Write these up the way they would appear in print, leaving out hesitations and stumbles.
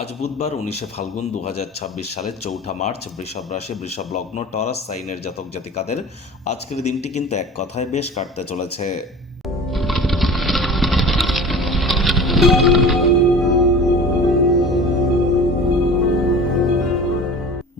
আজ বুধবার 19শে ফাল্গুন 2026 সালের 4 মার্চ। বৃষভ রাশি, বৃষভ লগ্ন, টরাস সাইনের জাতক জাতিকাদের আজকের দিনটি কিন্তু এক কথায় বেশ কাটতে চলেছে।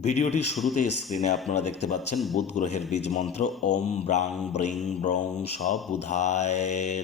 ভিডিওটির শুরুতে স্ক্রিনে আপনারা দেখতে পাচ্ছেন বুধ গ্রহের বীজ মন্ত্র ওম ব্রাং ব্রিং ব্রং স বুধায়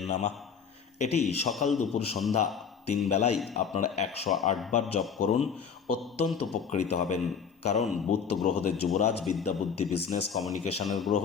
নামা। এটি সকাল দুপুর সন্ধ্যা 3 বেলায় আপনারা 108 বার জপ করুন, অত্যন্ত উপকৃত হবেন। কারণ বুধ তো গ্রহদের যুবরাজ, বিদ্যা বুদ্ধি বিজনেস কমিউনিকেশনের গ্রহ।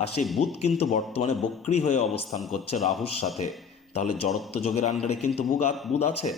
আর সেই বুধ কিন্তু বর্তমানে বক্রী হয়ে অবস্থান করছে রাহুর সাথে। তাহলে জড়ত্ব যোগের আন্ডারে কিন্তু বুধ আছে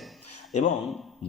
এবং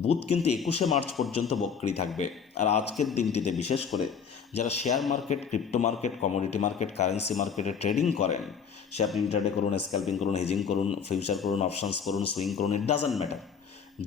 বুধ কিন্তু 21শে মার্চ পর্যন্ত বক্রী থাকবে। আর আজকের দিনটিতে বিশেষ করে যারা share market, crypto market, commodity market, currency মার্কেটে ট্রেডিং করেন, সে আপনি ইন্টারডে করুন, স্ক্যাল্পিং করুন, হেজিং করুন, ফিউচার করুন, অপশনস করুন, সুইং করুন, ইট ডাজন্ট ম্যাটার।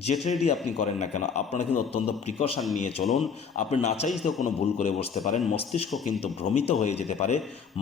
যে ট্রেডই আপনি করেন না কেন, আপনারা কিন্তু অত্যন্ত প্রিকশন নিয়ে চলুন। আপনি না চাইতেও কোনো ভুল করে বসতে পারেন, মস্তিষ্ক কিন্তু ভ্রমিত হয়ে যেতে পারে।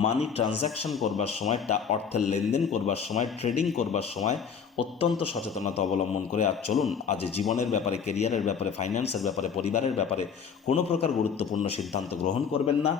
মানি ট্রানজ্যাকশন করবার সময়, অর্থের লেনদেন করবার সময়, ট্রেডিং করবার সময় অত্যন্ত সচেতনতা অবলম্বন করে আজ চলুন। আজ জীবনের ব্যাপারে, কেরিয়ারের ব্যাপারে, ফাইন্যান্সের ব্যাপারে, পরিবারের ব্যাপারে কোনো প্রকার গুরুত্বপূর্ণ সিদ্ধান্ত গ্রহণ করবেন না।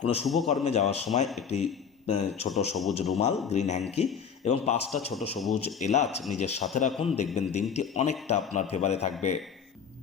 কোনো শুভ কর্মে যাওয়ার সময় একটি ছোট সবুজ রুমাল, গ্রিন হ্যাঙ্কি এবং 5টা ছোট সবুজ এলাচ নিজের সাথে রাখুন। দেখবেন দিনটি অনেকটা আপনার ফেভারে থাকবে।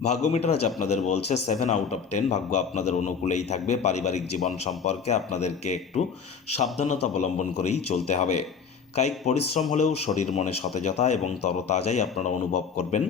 ভাগ্যমিটার আজ আপনাদের বলছে 7 আউট অফ 10, ভাগ্য আপনাদের অনুকূলেই থাকবে। পারিবারিক জীবন সম্পর্কে আপনাদেরকে একটু সাবধানতা অবলম্বন করেই চলতে হবে। কায়িক পরিশ্রম হলেও শরীর মনে সতেজতা এবং তরতাজাই আপনারা অনুভব করবেন।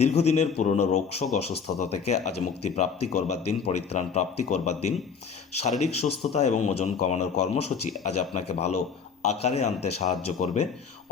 দীর্ঘদিনের পুরনো রোগশোক, অসুস্থতা থেকে আজ মুক্তি প্রাপ্তি করবার দিন, পরিত্রাণ প্রাপ্তি করবার দিন। শারীরিক সুস্থতা এবং ওজন কমানোর কর্মসূচি আজ আপনাকে ভালো আকারে আনতে সাহায্য করবে।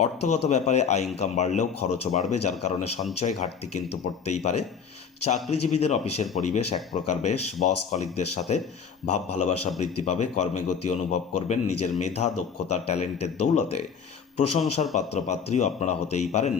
অর্থগত ব্যাপারে আয় ইনকাম বাড়লেও খরচও বাড়বে, যার কারণে সঞ্চয় ঘাটতি কিন্তু পড়তেই পারে। চাকরিজীবীদের অফিসের পরিবেশ এক প্রকার বেশ। বস কলিগদের সাথে ভাব ভালোবাসা বৃদ্ধি পাবে। কর্মে গতি অনুভব করবেন। নিজের মেধা, দক্ষতা, ট্যালেন্টের দৌলতে প্রশংসার পাত্রপাত্রীও আপনারা হতেই পারেন।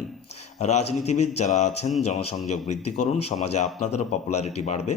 রাজনীতিবিদ যারা আছেন, জনসংযোগ বৃদ্ধি করুন, সমাজে আপনাদেরও পপুলারিটি বাড়বে।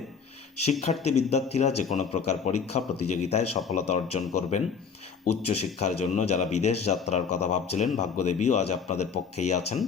শিক্ষার্থী বিদ্যার্থীরা যে কোনো প্রকার পরীক্ষা প্রতিযোগিতায় সফলতা অর্জন করবেন। উচ্চশিক্ষার জন্য যারা বিদেশ যাত্রার কথা ভাবছিলেন, ভাগ্যদেবীও আজ আপনাদের পক্ষেই আছেন।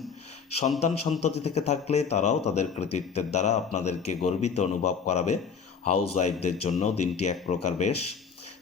সন্তান সন্ততি থেকে থাকলে তারাও তাদের কৃতিত্বের দ্বারা আপনাদেরকে গর্বিত অনুভব করাবে। হাউস ওয়াইফদের জন্য দিনটি এক প্রকার বেশ।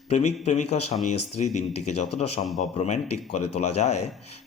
প্রেমিক প্রেমিকা, স্বামী স্ত্রী দিনটিকে যতটা সম্ভব রোম্যান্টিক করে তোলা যায়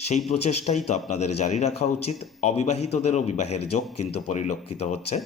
সেই প্রচেষ্টাই তো আপনাদের জারি রাখা উচিত। অবিবাহিতদেরও বিবাহের যোগ কিন্তু পরিলক্ষিত হচ্ছে।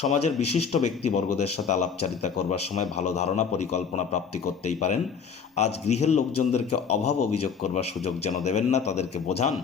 সমাজের বিশিষ্ট ব্যক্তিবর্গদের সাথে আলাপচারিতা করবার সময় ভালো ধারণা পরিকল্পনা প্রাপ্তি করতেই পারেন। আজ গৃহের লোকজনদেরকে অভাব অভিযোগ করবার সুযোগ যেন দেবেন না। তাদেরকে বোঝান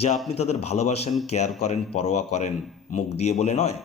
যে আপনি তাদের ভালোবাসেন, কেয়ার করেন, পরোয়া করেন। মুখ দিয়ে বলে নয়,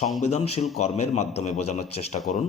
সংবেদনশীল কর্মের মাধ্যমে বোঝানোর চেষ্টা করুন।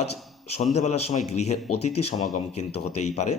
আজ সন্ধেবেলার সময় গৃহে অতিথি সমাগম কিন্তু হতেই পারে।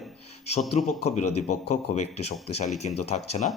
শত্রুপক্ষ, বিরোধী পক্ষ খুব একটি শক্তিশালী কিন্তু থাকছে না।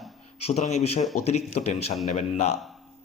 সুতরাং এ বিষয়ে অতিরিক্ত টেনশন নেবেন না।